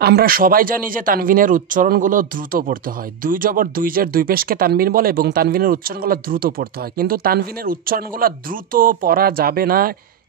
আমরা সবাই জানি যে তানভিনের উচ্চারণগুলো দ্রুত পড়তে হয়। দুই জবর দুই জের দুই পেশকে তানভিন বলে এবং তানভিনের উচ্চারণগুলো দ্রুত পড়তে হয়। কিন্তু তানভিনের উচ্চারণগুলো দ্রুত পড়া যাবে না,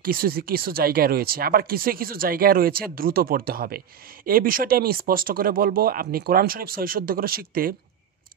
কিছু কিছু জায়গায় রয়েছে, আবার কিছু কিছু জায়গায় রয়েছে দ্রুত পড়তে হবে। এই বিষয়টি আমি স্পষ্ট করে বলবো। আপনি কোরআন শরীফ সহিশুদ্ধ করে শিখতে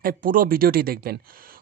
এই পুরো ভিডিওটি দেখবেন।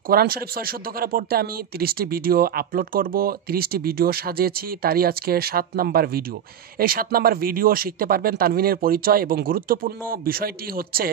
কোরআন শরীফ সহিশুদ্ধ করে পড়তে আমি 30টি ভিডিও আপলোড করব। 30টি ভিডিও সাজিয়েছি, তারই আজকে 7 নাম্বার ভিডিও। এই 7 নাম্বার ভিডিও শিখতে পারবেন তানভিনের পরিচয়, এবং গুরুত্বপূর্ণ বিষয়টি হচ্ছে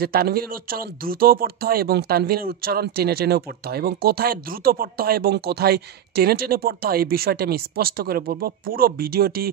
যে তানভিনের উচ্চারণ দ্রুতও পড়তে হয় এবং তানভিনের উচ্চারণ টেনে টেনেও পড়তে হয়, এবং কোথায় দ্রুত পড়তে হয় এবং কোথায় টেনে টেনে পড়তে হয় এই বিষয়টি আমি স্পষ্ট করে বলবো। পুরো ভিডিওটি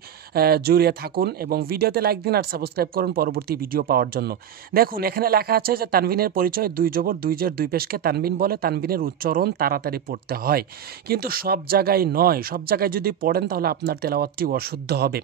জুড়ে থাকুন এবং ভিডিওতে লাইক দিন আর সাবস্ক্রাইব করুন পরবর্তী ভিডিও পাওয়ার জন্য। দেখুন, এখানে লেখা আছে যে তানভিনের পরিচয় দুই জবর দুই জের দুই পেশকে তানভিন বলে। তানভিনের উচ্চারণ তাড়াতাড়ি পড়তে হয়, কিন্তু সব জায়গায় নয়। সব জায়গায় যদি পড়েন তাহলে আপনার তেলাওয়াতটি অশুদ্ধ হবে।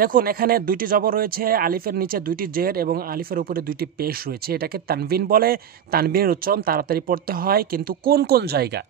দেখুন, এখানে দুইটি জবর রয়েছে, আলিফের নিচে দুইটি জের এবং আলিফের উপরে দুইটি পেশ রয়েছে, এটাকে তানভিন বলে। তানভিনের উচ্চারণ তাড়াতাড়ি পড়তে হয়, কিন্তু কোন কোন জায়গা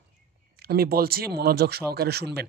আমি বলছি, মনোযোগ সহকারে শুনবেন।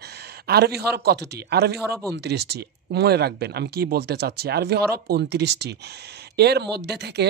আরবি হরফ কতটি? আরবি হরফ 29টি। মনে রাখবেন আমি কি বলতে চাচ্ছি। আরবি হরফ 29টি। এর মধ্যে থেকে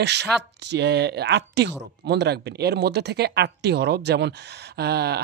8টি হরফ মনে রাখবেন। এর মধ্যে থেকে 8টি হরফ, যেমন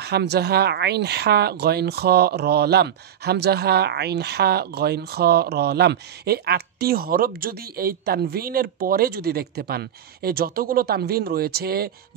হামজাহা আইন হা গইন খ র লাম। হামজাহা আইন হা গইন খ র লাম। এই 8টি হরফ যদি এই তানভিনের পরে যদি দেখতে পান, এই যতগুলো তানভিন রয়েছে,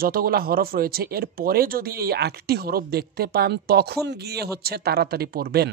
যতগুলো হরফ রয়েছে, এর পরে যদি এই 8টি হরফ দেখতে পান, তখন গিয়ে হচ্ছে তাড়াতাড়ি পড়বেন।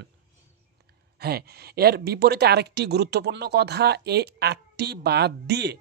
হ্যাঁ, এর বিপরীতে আরেকটি গুরুত্বপূর্ণ কথা, এই 8টি বাদ দিয়ে,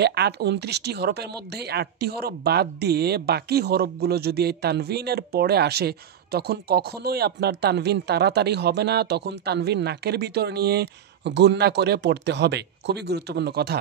এই 29টি হরফের মধ্যে 8টি হরফ বাদ দিয়ে বাকি হরফগুলো যদি এই তানভিনের পরে আসে, তখন কখনোই আপনার তানভিন তাড়াতাড়ি হবে না। তখন তানভিন নাকের ভিতর নিয়ে গুণনা করে পড়তে হবে। খুবই গুরুত্বপূর্ণ কথা।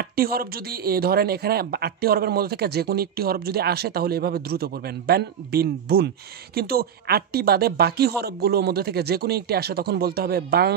8টি হরফ যদি ধরেন, এখানে 8টি হরফের মধ্যে থেকে যে কোনো একটি হরফ যদি আসে, তাহলে এভাবে দ্রুত পড়বেন, ব্যান বিন বুন। কিন্তু 8টি বাদে বাকি হরফগুলোর মধ্যে থেকে যে কোনো একটি আসে, তখন বলতে হবে বাং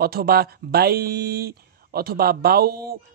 অথবা বাই অথবা বাউ,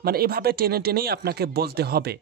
মানে এভাবে টেনে টেনেই আপনাকে বলতে হবে।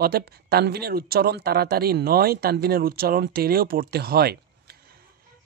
অতএব তানভিনের উচ্চারণ তাড়াতাড়ি নয়, তানভিনের উচ্চারণ টেনেও পড়তে হয়।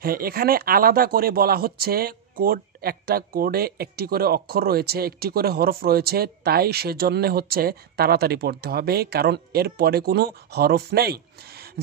হ্যাঁ, এখানে আলাদা করে বলা হচ্ছে, কোড, একটা কোডে একটি করে অক্ষর রয়েছে, একটি করে হরফ রয়েছে, তাই সেজন্য হচ্ছে তাড়াতাড়ি পড়তে হবে, কারণ এর পরে কোনো হরফ নেই।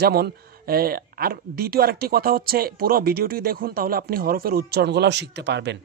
যেমন আর দ্বিতীয় আরেকটি কথা হচ্ছে, পুরো ভিডিওটি দেখুন, তাহলে আপনি হরফের উচ্চারণগুলোও শিখতে পারবেন।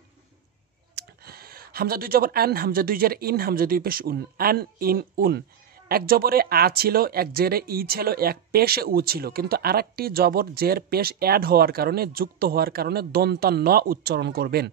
হামজা দুই জবর আন, হামজা দুই জের ইন, হামজা দুই পেশ উন। আন ইন উন। এক জবরে আ ছিল, এক জেরে ই ছিল, এক পেশে উ ছিল, কিন্তু আরেকটি জবর জের পেশ অ্যাড হওয়ার কারণে, যুক্ত হওয়ার কারণে দন্ত ন উচ্চারণ করবেন।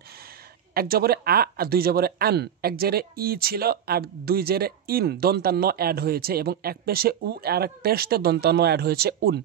এক জবরে আ আর দুই জবরে আন। এক জেরে ই ছিল আর দুই জেরে ইন, দন্তান্ন অ্যাড হয়েছে, এবং এক পেশে উ আর এক পেশতে দন্তান্ন অ্যাড হয়েছে উন।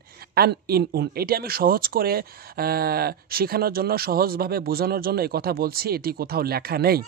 আন ইন উন। এটি আমি সহজ করে শেখানোর জন্য, সহজভাবে বোঝানোর জন্য এই কথা বলছি, এটি কোথাও লেখা নেই।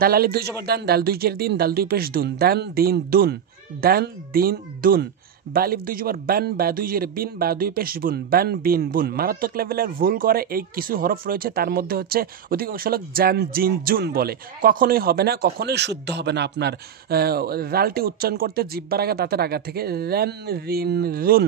দাল আলিফ দুই জবর দান, দাল দুই জের দিন, দাল দুই পেশ দুন। দান দিন দুন। দান দিন দুন। বা আলিফ দুই জবর বান, বা দুই জের বিন, বা দুই পেশ বুন। বান বিন বুন। মারাত্মক লেভেলের ভুল করে এই কিছু হরফ রয়েছে, তার মধ্যে হচ্ছে অধিকাংশ লোক জান জিন জুন বলে। কখনোই হবে না, কখনোই শুদ্ধ হবে না আপনার। রালটি উচ্চারণ করতে জিব্বার আগা, দাঁতের আগা থেকে রেন রিন রুন।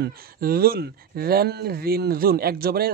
রুন। রেন রিন রুন। এক জবরে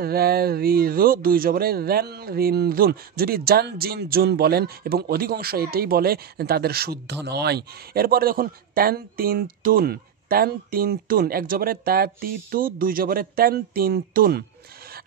রি রু, দুই জবরে রেন রিন রুন। যদি জান জিন জুন বলেন, এবং অধিকাংশ এটাই বলে, তাদের শুদ্ধ নয়। এরপরে দেখুন, ট্যান তিন তুন। ট্যান তিন তুন। এক জবরে তা তি তু, দুই জবরে ট্যান তিন তুন।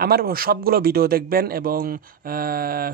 আমার সবগুলো ভিডিও দেখবেন এবং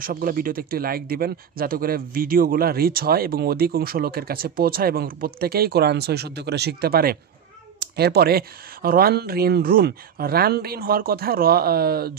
সবগুলো ভিডিওতে একটি লাইক দিবেন, যাতে করে ভিডিওগুলো রিচ হয় এবং অধিকাংশ লোকের কাছে পৌঁছায় এবং প্রত্যেকেই কোরআন সহি শুদ্ধ করে শিখতে পারে। এরপরে রান রিন রুন। রান রিন হওয়ার কথা,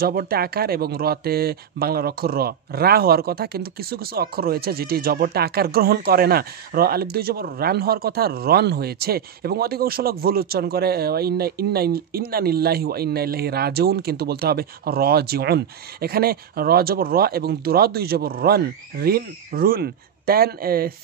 জবরতে আকার এবং রতে বাংলার অক্ষর রা হওয়ার কথা, কিন্তু কিছু কিছু অক্ষর রয়েছে যেটি জবরতে আকার গ্রহণ করে না। আলিফ দুই জবর রান হওয়ার কথা, রন হয়েছে, এবং অধিকাংশ লোক ভুল উচ্চারণ করে, ইন্না নিল্লাহি ওয়া ইন্না ইলাইহি রাজিউন, কিন্তু বলতে হবে রাজিউন। এখানে জবর এবং দুই জবর রন, রিন রুন।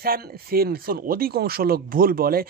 স্যান সিন সুন। অধিকাংশ লোক ভুল বলে,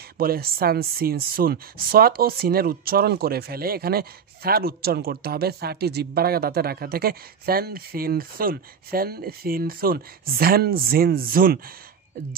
সান সিন সুন। সৎ ও সিনের উচ্চারণ করে ফেলে, এখানে সার উচ্চারণ করতে হবে। সাটি জিব্বার আগে দাঁতে রাখা থেকে স্যান সিন সুন। স্যান সিন সুন। ঝ্যান জিন জুন।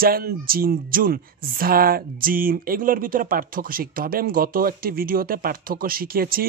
জান জিন জুন। ঝা জিম। এগুলোর ভিতরে পার্থক্য শিখতে হবে। আমি গত একটি ভিডিওতে পার্থক্য শিখিয়েছি,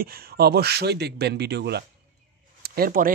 অবশ্যই দেখবেন ভিডিওগুলো। এরপরে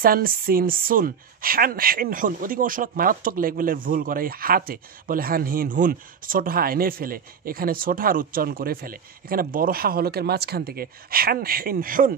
সান সিন সুন হ্যান হিন হুন, অধিকাংশ লোক মারাত্মক লেভেলের ভুল করে এই হাতে বলে হান হিন হুন, ছোট হা এনে ফেলে, এখানে ছোট হার উচ্চারণ করে ফেলে। এখানে বড় হা হলকের মাঝখান থেকে হ্যান হিন হুন,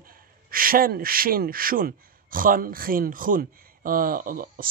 শেন শিন শুন, খন খিন খুন,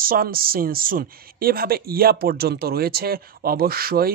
সন সিন সুন, এভাবে ইয়া পর্যন্ত রয়েছে। অবশ্যই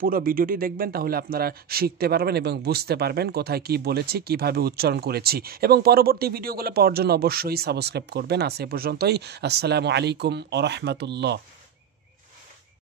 পুরো ভিডিওটি দেখবেন, তাহলে আপনারা শিখতে পারবেন এবং বুঝতে পারবেন কোথায় কি বলেছি, কিভাবে উচ্চারণ করেছি। এবং পরবর্তী ভিডিওগুলো পাওয়ার জন্য অবশ্যই সাবস্ক্রাইব করবেন। আজ এ পর্যন্তই। আসসালামু আলাইকুম ওয়া রাহমাতুল্লাহ।